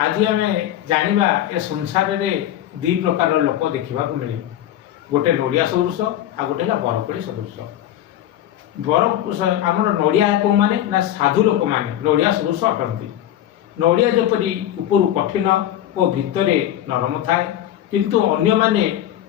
आज आम जाना ए संसार में दी प्रकार लोक देखा मिले गोटे नड़िया सदृश आ गोटे बरकोली सदृश आमर नड़िया कौ माने ना साधु लोक माने नड़िया सदृश अटंती नड़िया जपरी उपरु कठिन और भितर नरम थाए किंतु अन्य माने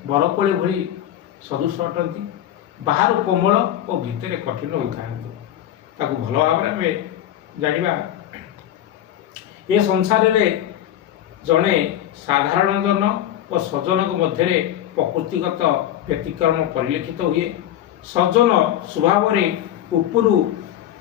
बरकोली भली सदृश अटंती बाहर कोमल और भितर कठिन होता भल भाव में जाना ये संसार में जड़े साधारण जन और सज्जन मध्य प्रकृतिगत व्यतिक्रम परिलक्षित हुए। सज्जन स्वभाव उपरु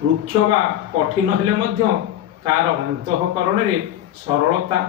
रुक्ष बा कठिन हेले तार अंतःकरण सरलता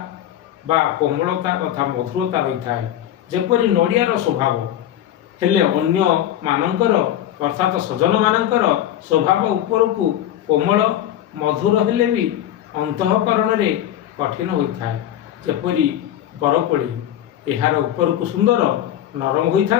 बा कोमलता तथा मधुरता रही था जेपरी नड़ियार स्वभाव हेले अन्य मानकर अर्थात सज्जन मानकर स्वभाव उपरकू कोमल मधुर हेले भी अंतःकरण कठिन होता है जेपरी बरकोली यार उपरकू सुंदर नरम होता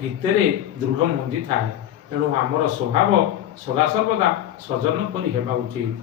भितर दृढ़ मंदी थाए तेणु आमर स्वभाव सदासर्वदा सजन परि हेबा उचित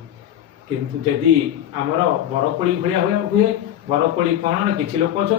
किंतु यदि आमर बरकोली भलिया हुए बरकोली कौन ना किसी लोक अच्छा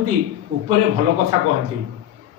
ऊपर भल कथा कहती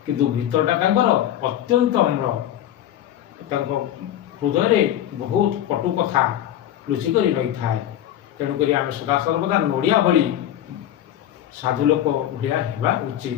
किंतु भितरटा अत्यंत अम्ल हृदय बहुत कटु कथा लुचिक रही था तेणुक आम सदासर्वदा नड़िया भली साधु लोक भलिया हेबा उचित।